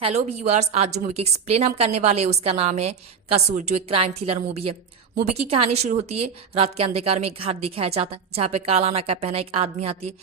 Hello viewers, आज जो movie की एक्सप्लेन हम करने वाले हैं उसका नाम है कसूर, जो एक क्राइम थ्रिलर मूवी है। मूवी की कहानी शुरू होती है रात के अंधकार में। एक घर दिखाया जाता है जहाँ पे काला नाका पहना एक आदमी आती है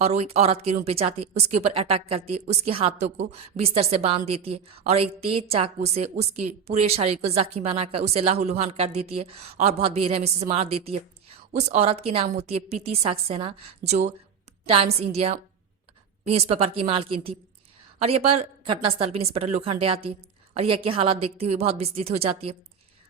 और वो एक औरत के रूम पे जाती है, उसके ऊपर अटैक करती है, उसके हाथों को बिस्तर से बांध देती है और एक तेज चाकू से उसकी पूरे शरीर को जख्मी बनाकर उसे लहूलुहान कर देती है और बहुत बेरहमी से मार देती है। उस औरत की नाम होती है प्रीति सक्सेना, जो टाइम्स इंडिया न्यूज़पेपर की मालकिन थी। और ये पर घटनास्थल पर इंस्पेक्टर लोखंडे आती है और यह की हालात देखते हुए बहुत विचलित हो जाती है।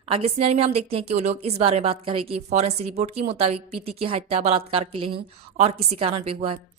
अगले सिनेरियो में हम देखते हैं कि वो लोग इस बारे में बात करें कि फॉरेंसिक रिपोर्ट के मुताबिक पीती की हत्या बलात्कार के लिए ही और किसी कारण पे हुआ है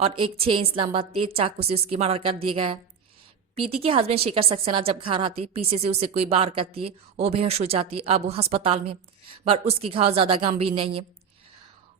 और एक 6 इंच लंबा तेज चाकू से उसकी मर्डर कर दिया गया है। पीती के हस्बैंड शेखर सक्सेना जब घर आती, पीछे से उसे कोई बार करती है, वो बेहोश हो जाती है। अब वो अस्पताल में, बट उसकी घाव ज़्यादा गंभीर नहीं है।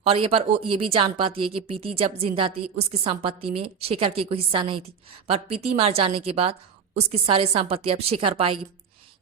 और ये पर वो ये भी जान पाती है कि पीती जब जिंदा थी उसकी संपत्ति में शेखर की कोई हिस्सा नहीं थी, पर पीती मार जाने के बाद उसकी सारी संपत्ति अब शेखर पाएगी।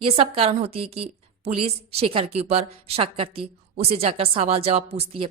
ये सब कारण होती है कि पुलिस शेखर के ऊपर शक करती है, उसे जाकर सवाल जवाब पूछती है।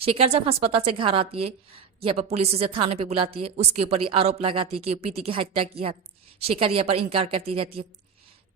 शेखर जब अस्पताल से घर आती है, यह पर पुलिस उसे थाने पे बुलाती है, उसके ऊपर ये आरोप लगाती है कि पीती की हत्या की है। शेखर यह पर इनकार करती रहती है।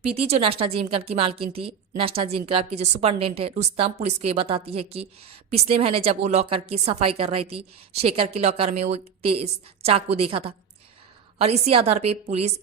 प्रीति जो नेशनल जिम क्लब की मालकिन थी, नेशनल जिम क्लब की जो सुपरिटेंडेंट है रुस्तम, पुलिस को ये बताती है कि पिछले महीने जब वो लॉकर की सफाई कर रही थी, शेखर के लॉकर में वो एक तेज चाकू देखा था और इसी आधार पे पुलिस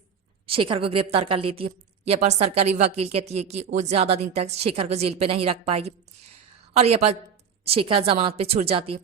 शेखर को गिरफ्तार कर लेती है। यह पर सरकारी वकील कहती है कि वो ज़्यादा दिन तक शेखर को जेल पे नहीं रख पाएगी और यह पर शेखर जमानत पे छूट जाती है।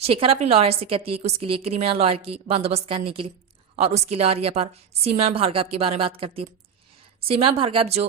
शेखर अपने लॉयर से कहती है कि उसके लिए क्रिमिनल लॉयर की बंदोबस्त करने के लिए, और उसकी लॉयर यह पर सिमरन भार्गव के बारे में बात करती है। सिमरन भार्गव जो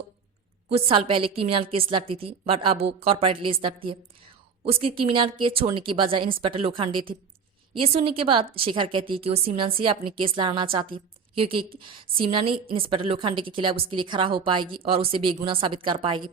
कुछ साल पहले क्रिमिनल केस लड़ती थी, बट अब वो कॉर्पोरेट केस लड़ती है। उसकी क्रिमिनल केस छोड़ने की बजाय इंस्पेक्टर लोखंडे थी। ये सुनने के बाद शेखर कहती है कि वो सिमरन से अपने केस लड़ना चाहती है, क्योंकि सिमरन ही इंस्पेक्टर लोखंडे के खिलाफ उसके लिए खड़ा हो पाएगी और उसे बेगुनाह साबित कर पाएगी।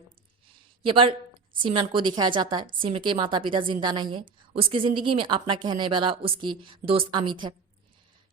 ये पर सिमरन को दिखाया जाता है सिमरन के माता पिता जिंदा नहीं है, उसकी ज़िंदगी में अपना कहने वाला उसकी दोस्त अमित है।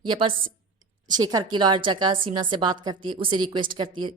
यह पर शेखर की लॉयर जाकर सिमरन से बात करती है, उसे रिक्वेस्ट करती है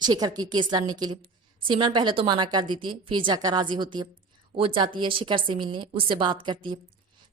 शेखर की केस लड़ने के लिए। सिमरन पहले तो मना कर देती है, फिर जाकर राजी होती है। वो जाती है शेखर से मिलने, उससे बात करती है।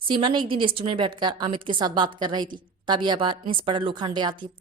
सिमरन एक दिन रेस्टोरेंट में बैठकर अमित के साथ बात कर रही थी, तब यह बार इंस्पेक्टर लोखंडे आती है।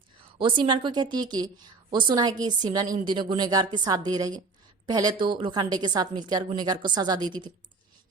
वो सिमरन को कहती है कि वो सुना है कि सिमरन इन दिनों गुनहगार के साथ दे रही है। पहले तो लोखंडे के साथ मिलकर गुनहगार को सजा देती थी।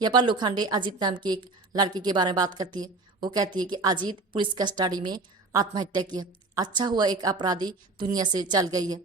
यह पर लोखंडे अजीत नाम की एक लड़की के बारे में बात करती है। वो कहती है कि अजीत पुलिस कस्टडी में आत्महत्या की है, अच्छा हुआ एक अपराधी दुनिया से चल गई है।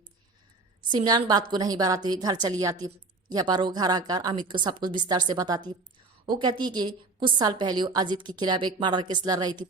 सिमरन बात को नहीं बढ़ाते हुए घर चली आती है। यह पर वो घर आकर अमित को सब कुछ विस्तार से बताती है। वो कहती है कि कुछ साल पहले वो अजीत के खिलाफ एक मर्डर केस लड़ रही थी।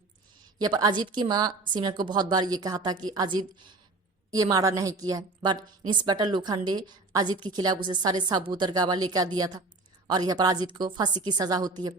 यह पर अजीत की माँ सिमरन को बहुत बार ये कहा था कि अजीत ये मर्डर नहीं किया है, बट इंस्पेक्टर लोखंडे अजीत के खिलाफ उसे सारे सबूत और गवाह लेकर दिया था और यह पर अजीत को फांसी की सजा होती है।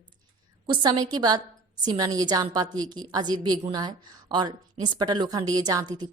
कुछ समय के बाद सिमरन ये जान पाती है कि अजीत बेगुनाह है और इंस्पेक्टर लोखंडे ये जानती थी।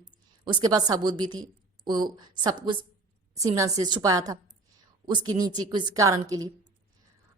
उसके बाद सबूत भी थी, वो सब कुछ सिमरन से छुपाया था उसकी नीचे कुछ कारण के लिए।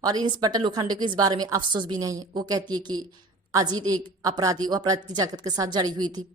और इंस्पेक्टर लोखंडे को इस बारे में अफसोस भी नहीं है। वो कहती है कि अजीत एक अपराधी वो अपराध की जगत के साथ जड़ी हुई थी।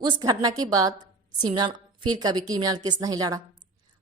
उस घटना के बाद सिमरन फिर कभी क्रिमिनल केस नहीं लड़ा।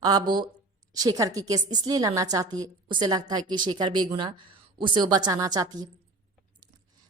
अब वो शेखर की केस इसलिए लड़ना चाहती है, उसे लगता है कि शेखर बेगुनाह, उसे वो बचाना चाहती है।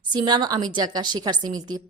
सिमरन और अमित जाकर शेखर से मिलती है।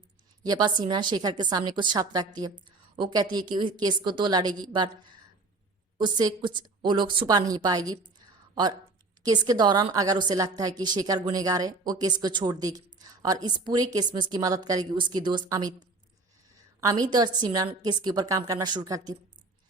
यह बात सिमरन शेखर के सामने कुछ शर्त रखती है। वो कहती है कि इस केस को तो लड़ेगी, बट उससे कुछ वो लोग छुपा नहीं पाएगी और केस के दौरान अगर उसे लगता है कि शेखर गुनहगार है, वो केस को छोड़ देगी और इस पूरे केस में उसकी मदद करेगी उसकी दोस्त अमित। अमित और सिमरन केस के ऊपर काम करना शुरू करती है।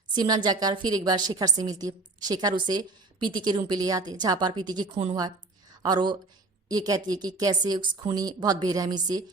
सिमरन जाकर फिर एक बार शेखर से मिलती है। शेखर उसे पीती के रूम पे ले आते जहाँ पर पीती की खून हुआ है और वो ये कहती है कि कैसे उस खूनी बहुत बेरहमी से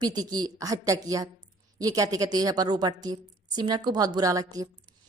पीती की हत्या किया है। ये कहते कहते यहाँ पर रो पड़ती है। सिमरन को बहुत बुरा लगती है।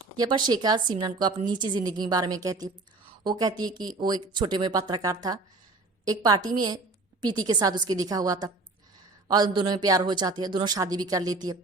यहाँ पर शेखर सिमरन को अपनी निजी जिंदगी के बारे में कहती है। वो कहती है कि वो एक छोटे में पत्रकार था, एक पार्टी में पीती के साथ उसके दिखा हुआ था और उन दोनों में प्यार हो जाती है, दोनों शादी भी कर लेती है।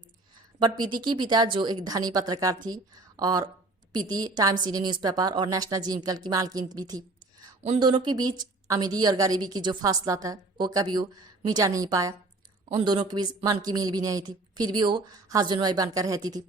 बट प्रीति की पिता जो एक धनी पत्रकार थी और प्रीति टाइम्स इंडिया न्यूज़पेपर और नेशनल जिम क्लब की मालकिन भी थी। उन दोनों के बीच अमीरी और गरीबी की जो फासला था वो कभी वो मिटा नहीं पाया। उन दोनों के बीच मन की मील भी नहीं थी, फिर भी वो हस्बैंड वाइफ बनकर रहती थी।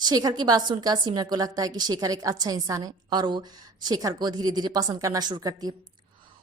शेखर की बात सुनकर सिमरन को लगता है कि शेखर एक अच्छा इंसान है और वो शेखर को धीरे धीरे पसंद करना शुरू करती है।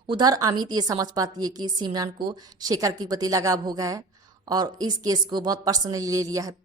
उधर अमित ये समझ पाती है कि सिमरन को शेखर के प्रति लगाव हो गया है और इस केस को बहुत पर्सनली ले लिया है।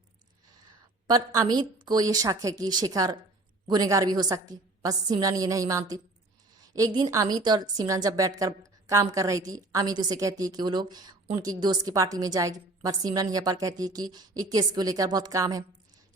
पर अमित को ये शक है कि शेखर गुनहगार भी हो सकती, बस सिमरन ये नहीं मानती। एक दिन अमित और सिमरन जब बैठकर काम कर रही थी, अमित उसे कहती है कि वो लोग उनकी एक दोस्त की पार्टी में जाएगी, पर सिमरन यहाँ पर कहती है कि एक केस को लेकर बहुत काम है।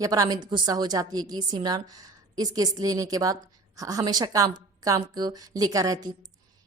यहाँ पर अमित गुस्सा हो जाती है कि सिमरन इस केस लेने के बाद हमेशा काम काम को लेकर रहती,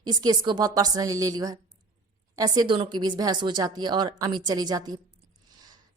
इस केस को बहुत पर्सनली ले लिया है। ऐसे दोनों के बीच बहस हो जाती है और अमित चली जाती है।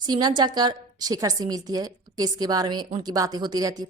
सिमरन जाकर शेखर से मिलती है, केस के बारे में उनकी बातें होती रहती है।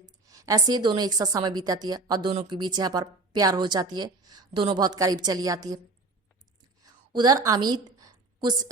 ऐसे ही दोनों एक साथ समय बिताती है और दोनों के बीच यहाँ पर प्यार हो जाती है, दोनों बहुत करीब चली आती है। उधर अमित कुछ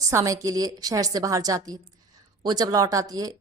समय के लिए शहर से बाहर जाती है। वो जब लौट आती है,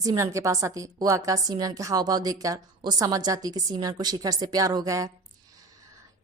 सिमरन के पास आती है। वो आकर सिमरन के हाव भाव देखकर वो समझ जाती है कि सिमरन को शेखर से प्यार हो गया है।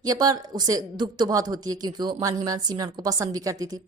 ये पर उसे दुख तो बहुत होती है क्योंकि वो मान ही मान सिमरन को पसंद भी करती थी।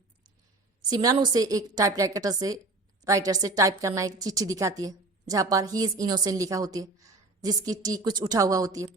सिमरन उसे एक राइटर से टाइप करना एक चिट्ठी दिखाती है जहाँ पर ही इज़ इनोसेंट लिखा होती है, जिसकी टी कुछ उठा हुआ होती है।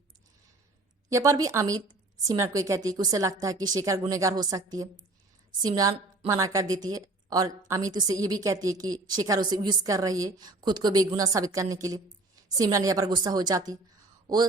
यह पर भी अमित सिमरन को ये कहती है कि उसे लगता है कि शेखर गुनहगार हो सकती है। सिमरन मना कर देती है और अमित उसे ये भी कहती है कि शेखर उसे यूज़ कर रही है खुद को बेगुनाह साबित करने के लिए। सिमरन यहाँ पर गुस्सा हो जाती है। वो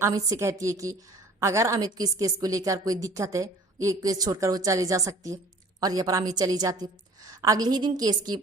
अमित से कहती है कि अगर अमित को इस केस को लेकर कोई दिक्कत है, ये केस छोड़कर वो चली जा सकती है, और यहाँ पर अमित चली जाती है। अगले ही दिन केस की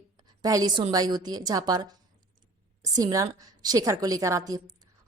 पहली सुनवाई होती है जहाँ पर सिमरन शेखर को लेकर आती है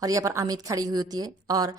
और यहाँ पर अमित खड़ी हुई होती है और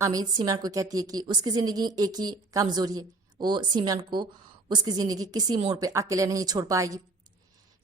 अमित सिमरन को कहती है कि उसकी ज़िंदगी एक ही कमज़ोरी है, वो सिमरन को उसकी ज़िंदगी किसी मोड़ पे अकेले नहीं छोड़ पाएगी।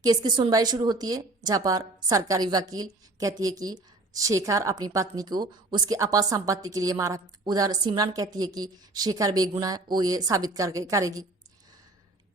केस की सुनवाई शुरू होती है जहाँ पर सरकारी वकील कहती है कि शेखर अपनी पत्नी को उसके आपात संपत्ति के लिए मारा। उधर सिमरन कहती है कि शेखर बेगुनाह है, वो ये साबित करेगी।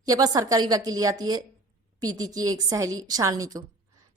यह पर सरकारी वकील ले आती है पीती की एक सहेली शालिनी को।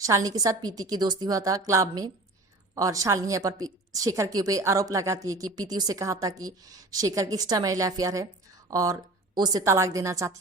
शालिनी के साथ पीती की दोस्ती हुआ था क्लब में, और शालिनी यहाँ पर शेखर के ऊपर आरोप लगाती है कि पीती उसे कहा था कि शेखर की एक्स्ट्रा मैरिज अफेयर है और उसे तलाक देना चाहती।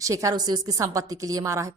शेखर उसे उसकी संपत्ति के लिए मारा है।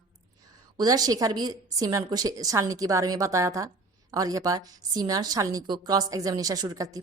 उधर शेखर भी सिमरन को शालिनी के बारे में बताया था और यहाँ पर सिमरन शालिनी को क्रॉस एग्जामिनेशन शुरू करती।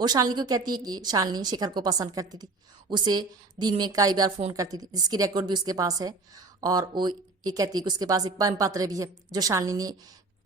वो शालिनी को कहती है कि शालिनी शेखर को पसंद करती थी, उसे दिन में कई बार फ़ोन करती थी, जिसकी रिकॉर्ड भी उसके पास है। और वो ये कहती है कि उसके पास एक पोएम पत्र भी है जो शालिनी ने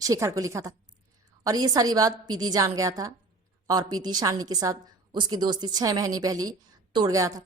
शेखर को लिखा था। और ये सारी बात पीती जान गया था और पीती शालिनी के साथ उसकी दोस्ती 6 महीने पहले तोड़ गया था।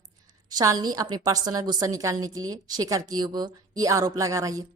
शालिनी अपने पर्सनल गुस्सा निकालने के लिए शेखर के ऊपर ये आरोप लगा रही है।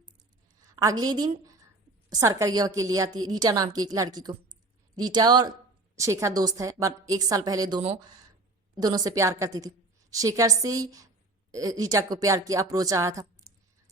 अगले दिन सरकारी वकील ले आती है रीटा नाम की एक लड़की को। रीटा और शेखर दोस्त है, बट 1 साल पहले दोनों से प्यार करती थी। शेखर से ही रीटा को प्यार की अप्रोच आया था।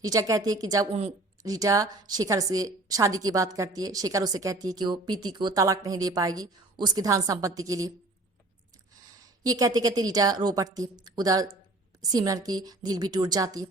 रीटा कहती है कि जब रीटा शेखर से शादी की बात करती है, शेखर उसे कहती है कि वो पीती को तलाक नहीं दे पाएगी उसकी धन संपत्ति के लिए। ये कहते कहते रीटा रो पड़ती है। उधर सिमरन की दिल भी टूट जाती है।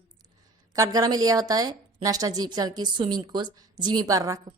कटघरा में लिया होता है नेशनल जिम की स्विमिंग कोच जिमी पर्रा को।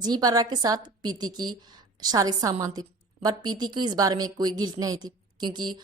जिमी पर्रा के साथ पीती की शारीरिक संबंध थी, बट पीती को इस बारे में कोई गिल्ट नहीं थी क्योंकि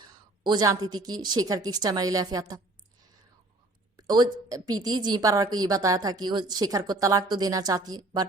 वो जानती थी कि शेखर की एक्स्ट्रा मैरिज अफेयर था। वो पीती जिमी पर्रा को ये बताया था कि वो शेखर को तलाक तो देना चाहती है, बट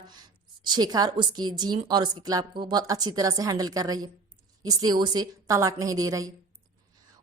शेखर उसकी जिम और उसके क्लब को बहुत अच्छी तरह से हैंडल कर रही है, इसलिए वो उसे तलाक नहीं दे रही है।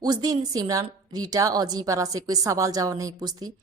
उस दिन सिमरन रीटा और जिमी पर्रा से कोई सवाल जवाब नहीं पूछती।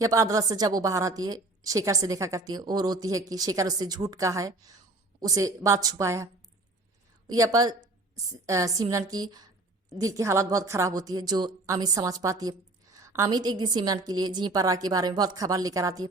जब अदालत से जब वो बाहर आती है, शेखर से देखा करती है, वो रोती है कि शेखर उससे झूठ कहा है, उसे बात छुपाया है। यहाँ पर सिमरन की दिल की हालत बहुत ख़राब होती है जो अमित समझ पाती है। अमित एक दिन सिमरन के लिए जिमी पर्रा के बारे में बहुत खबर लेकर आती है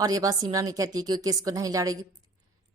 और ये बात सिमरन ने कहती है कि वो केस को नहीं लड़ेगी।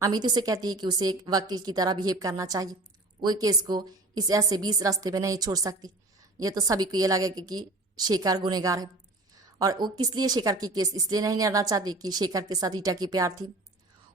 अमित उसे कहती है कि उसे एक वकील की तरह बिहेव करना चाहिए, वो केस को इस ऐसे 20 रास्ते पे नहीं छोड़ सकती। ये तो सभी को ये लगेगा कि शेखर गुनहगार है, और वो किस लिए शेखर की केस इसलिए नहीं लड़ना चाहती कि शेखर के साथ रीटा की प्यार थी।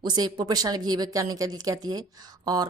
उसे प्रोफेशनल बिहेवियर करने के लिए कहती है और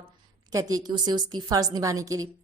कहती है कि उसे उसकी फ़र्ज़ निभाने के लिए।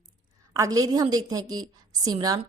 अगले दिन हम देखते हैं कि सिमरन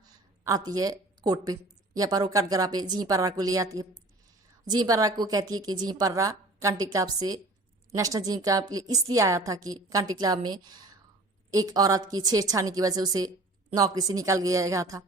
आती है कोर्ट पे। यहाँ पर वो कटघरा पे जिमी पर्रा को ले आती है। जिमी पर्रा को कहती है कि जिमी पर्रा कंट्री क्लब से नेशनल जिम क्लब इसलिए आया था कि कंट्री क्लब में एक औरत की छेड़छाड़ी की वजह से उसे नौकरी से निकाल दिया गया था।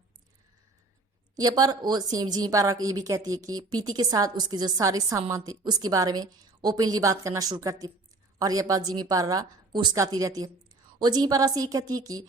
यह पर वो जिमी पर्रा को ये भी कहती है कि पीती के साथ उसकी जो सारी संबंध थे उसके बारे में ओपनली बात करना शुरू करती, और यह पर जिमी पर्रा को उस्काती रहती है। वो जिमी पर्रा से ये कहती है कि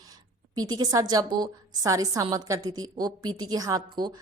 पीती के साथ जब वो सारी संबंध करती थी, वो पीती के हाथ को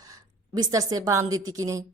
बिस्तर से बांध देती कि नहीं।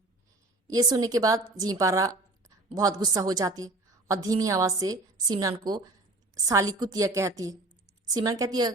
ये सुनने के बाद जिमी पर्रा बहुत गुस्सा हो जाती है और धीमी आवाज़ से सिमरन को साली कुतिया कहती है। सिमरन कहती है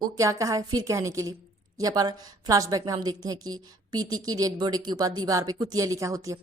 वो क्या कहा है फिर कहने के लिए। यहाँ पर फ्लैशबैक में हम देखते हैं कि पीती की डेड बॉडी के ऊपर दीवार पे कुतिया लिखा होती है।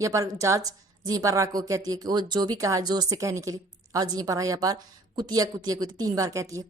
यहाँ पर जज जी पर को कहती है कि वो जो भी कहा है जोर से कहने के लिए, और जी पर यहाँ पर कुतिया कुतिया कुतिया 3 बार कहती है।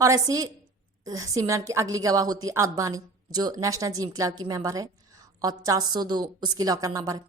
और ऐसे सिमरन की अगली गवाह होती है आदबानी, जो नेशनल जिम क्लब की मेंबर है और 402 उसकी लॉकर नंबर है।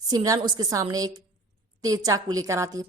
सिमरन उसके सामने एक तेज चाकू लेकर आती है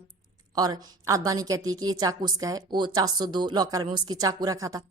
और आदबानी कहती है कि ये चाकू उसका है, वो 402 लॉकर में उसकी चाकू रखा था।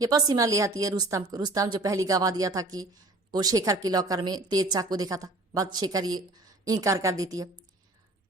ये पर सिमरन ले आती है रुस्तम को। रुस्तम जो पहली गवाह दिया था कि वो शेखर के लॉकर में तेज चाकू देखा था, बाद शेखर ये इनकार कर देती है।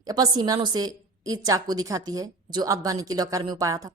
ये पर सिमरन उसे इस चाकू दिखाती है जो आदबानी के लॉकर में पाया था,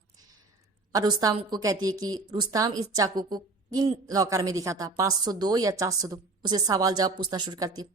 और रुस्तम को कहती है कि रुस्तम इस चाकू को किन लॉकर में दिखा था, 502 या 402। उसे सवाल जवाब पूछना शुरू करती है।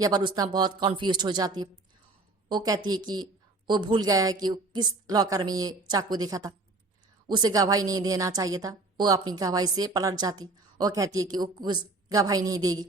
यहाँ पर रुस्तम बहुत कॉन्फ्यूज हो जाती है। वो कहती है कि वो भूल गया है कि किस लॉकर में ये चाकू देखा था, उसे गवाही नहीं देना चाहिए था। वो अपनी गवाही से पलट जाती और कहती है कि वो कुछ गवाही नहीं देगी।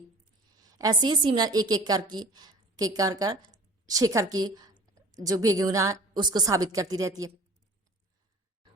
ऐसे ही सिमरन एक एक कर शेखर की जो बेगुनाह उसको साबित करती रहती है।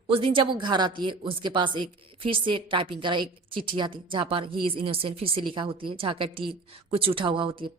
उस दिन जब वो घर आती है उसके पास एक फिर से टाइपिंग करा एक चिट्ठी आती है जहाँ पर ही इज़ इनोसेंट फिर से लिखा होती है, जहाँ का टी कुछ उठा हुआ होती है,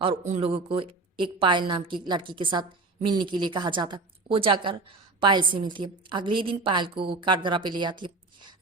और उन लोगों को एक पायल नाम की लड़की के साथ मिलने के लिए कहा जाता। वो जाकर पायल से मिलती है। अगले ही दिन पायल को वो काटगरा पे ले आती है,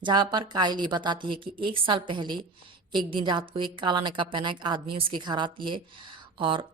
जहाँ पर कायल ये बताती है कि 1 साल पहले एक दिन रात को एक काला नकाब पहना एक आदमी उसके घर आती है और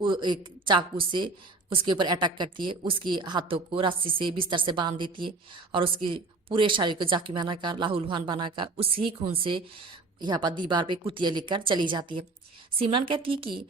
वो एक चाकू से उसके ऊपर अटैक करती है, उसके हाथों को रस्सी से बिस्तर से बांध देती है और उसके पूरे शरीर को जाकी बनाकर लाहौलुहान बनाकर उसी खून से यहाँ पर दीवार पे कुतिया लिखकर चली जाती है। सिमरन कहती है कि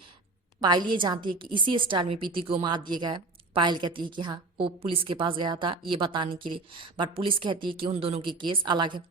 पायल ये जानती है कि इसी स्टाइल में पीती को मार दिया गया। पायल कहती है कि हाँ वो पुलिस के पास गया था ये बताने के लिए, बट पुलिस कहती है कि उन दोनों के केस अलग है।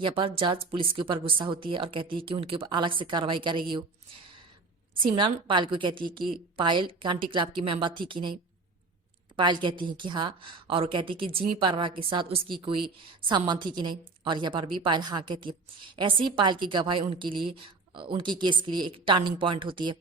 यहाँ पर जज पुलिस के ऊपर गुस्सा होती है और कहती है कि उनके ऊपर अलग से कार्रवाई करेगी वो। सिमरन पायल को कहती है कि पायल कंट्री क्लब की मेंबर थी कि नहीं। पायल कहती है कि हाँ, और वो कहती है कि जिमी पारा के साथ उसकी कोई संबंध थी कि नहीं, और यहाँ पर भी पायल हाँ कहती है। ऐसे ही पायल की गवाही उनके लिए उनकी केस के लिए एक टर्निंग पॉइंट होती है,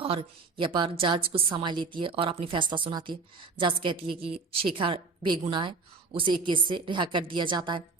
और यहाँ पर जज कुछ संभाल लेती है और अपनी फैसला सुनाती है। जज कहती है कि शेखर बेगुनाह है, उसे एक केस से रिहा कर दिया जाता है।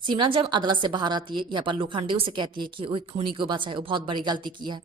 सिमरन जब अदालत से बाहर आती है यहाँ पर लोखंडे उसे कहती है कि वो एक खूनी को बचाए, वो बहुत बड़ी गलती की है।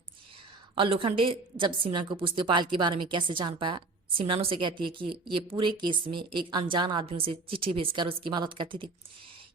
और लोखंडे जब सिमरन को पूछते पायल के बारे में कैसे जान पाया, सिमरन उसे कहती है कि ये पूरे केस में एक अनजान आदमी उसे चिट्ठी भेजकर उसकी मदद करती थी।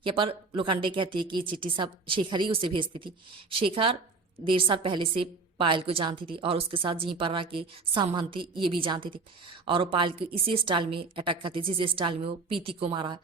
यहाँ पर लोखंडे कहती है कि चिट्ठी सब शेखर ही उसे भेजती थी। शेखर 1.5 साल पहले से पायल को जानती थी और उसके साथ जी पर्रा की संबंध थी ये भी जानती थी, और वो पायल को इसी स्टाइल में अटैक करती जिस स्टाइल में वो पीती को मारा,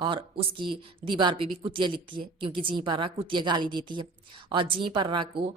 और उसकी दीवार पे भी कुतिया लिखती है क्योंकि जी पर्रा कुतिया गाली देती है। और जी पर्रा को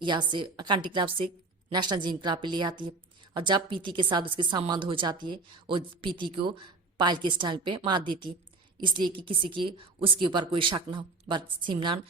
यहाँ से कंट्री क्लब से नेशनल जिम क्लब पे ले आती है, और जब पीती के साथ उसके संबंध हो जाती है वो पीती को पायल के स्टाइल पे मार देती है, इसलिए कि किसी की उसके ऊपर कोई शक ना हो। बट सिमरन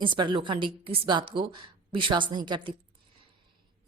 इंस्पेक्टर लोखंडे किस बात को विश्वास नहीं करती।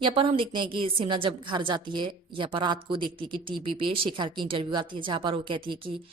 यहाँ पर हम देखते हैं कि सिमरन जब घर जाती है यहाँ पर रात को देखती है कि टीवी पे शेखर की इंटरव्यू आती है, जहाँ पर वो कहती है कि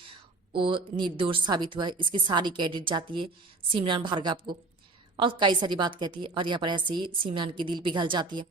वो निर्दोष साबित हुआ है। इसकी सारी क्रेडिट जाती है सिमरन भार्गव को, और कई सारी बात कहती है। और यहाँ पर ऐसे ही सिमरन की दिल पिघल जाती है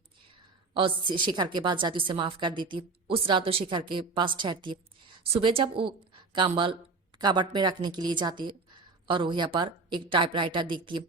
और शेखर के पास जाती है, उसे माफ़ कर देती है। उस रात वो शेखर के पास ठहरती है। सुबह जब वो कंबल कबट में रखने के लिए जाती है और वो यहाँ पर एक टाइपराइटर देखती है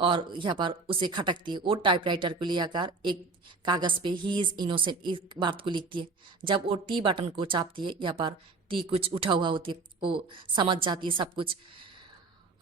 और यहाँ पर उसे खटकती है। वो टाइपराइटर को ले आकर एक कागज़ पे ही इज़ इनोसेंट इस बात को लिखती है। जब वो टी बटन को चापती है यहाँ पर टी कुछ उठा हुआ होती है, वो समझ जाती है सब कुछ,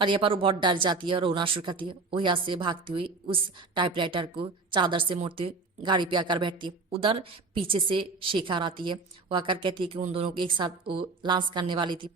और यहाँ पर वो बहुत डर जाती है और रोना शुरू करती है। वो यहाँ से भागती हुई उस टाइपराइटर को चादर से मोड़ते हुए गाड़ी पे आकर बैठती है। उधर पीछे से शेखर आती है, वो आकर कहती है कि उन दोनों को एक साथ वो लॉन्च करने वाली थी।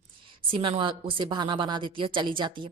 सिमरन वहाँ उसे बहाना बना देती है और चली जाती है।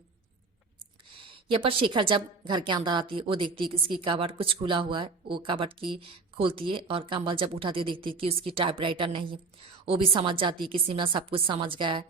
यहाँ पर शेखर जब घर के अंदर आती है वो देखती है कि उसकी कबर्ड कुछ खुला हुआ है। वो कबर्ड की खोलती है और कंबल जब उठाती है देखती है कि उसकी टाइपराइटर नहीं है। वो भी समझ जाती है कि सिमरन सब कुछ समझ गया है।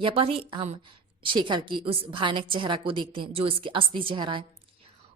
यहाँ पर ही हम शेखर की उस भयानक चेहरा को देखते हैं जो इसके असली चेहरा है।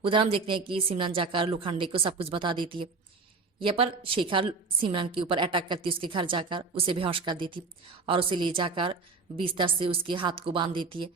उधर हम देखते हैं कि सिमरन जाकर लोखंडे को सब कुछ बता देती है। यहाँ पर शेखर सिमरन के ऊपर अटैक करती है, उसके घर जाकर उसे बेहोश कर देती और उसे ले जाकर बिस्तर से उसके हाथ को बांध देती है।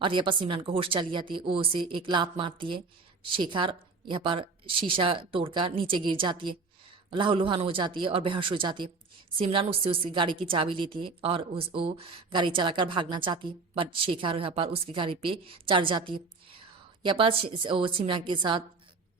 और यहाँ पर सिमरन को होश चली जाती है, वो उसे एक लात मारती है। शेखर यहाँ पर शीशा तोड़कर नीचे गिर जाती है, लहूलुहान हो जाती है और बेहोश हो जाती है। सिमरन उससे उसकी गाड़ी की चाबी लेती है और वो गाड़ी चलाकर भागना चाहती है, बट शेखर यहाँ पर उसकी गाड़ी पे चढ़ जाती है। यहाँ पर वो सिमरन के साथ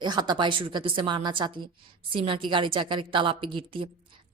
हाथापाई शुरू करती है, उसे मारना चाहती है। सिमरन की गाड़ी जाकर एक तालाब पे गिरती है,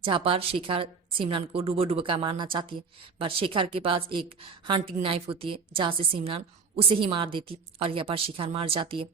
जहाँ पर शेखर सिमरन को डूबो डूबो कर मारना चाहती है, बट शेखर के पास एक हंटिंग नाइफ होती है, जहाँ से सिमरन उसे ही मार देती और यहाँ पर शेखर मार जाती है।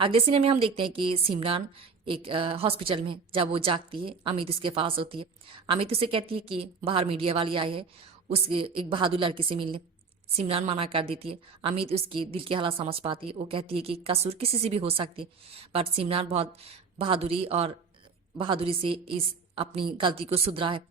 अगले सीन में हम देखते हैं कि सिमरन एक हॉस्पिटल में जब वो जागती है, अमित उसके पास होती है। अमित उसे कहती है कि बाहर मीडिया वाली आई है उसके एक बहादुर लड़के से मिलने। सिमरन मना कर देती है। अमित उसकी दिल की हालत समझ पाती है। वो कहती है कि कसूर किसी से भी हो सकती है, बट सिमरन बहुत बहादुरी से इस अपनी गलती को सुधरा है।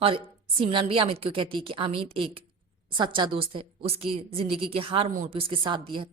और सिमरन भी अमित को कहती है कि अमित एक सच्चा दोस्त है, उसकी ज़िंदगी के हर मोड़ पे उसके साथ दिया है।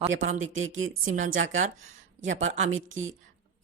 और यहाँ पर हम देखते हैं कि सिमरन जाकर यहाँ पर अमित की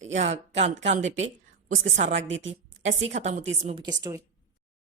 कंधे पे उसके सर रख देती। ऐसे ही खत्म होती है इस मूवी की स्टोरी।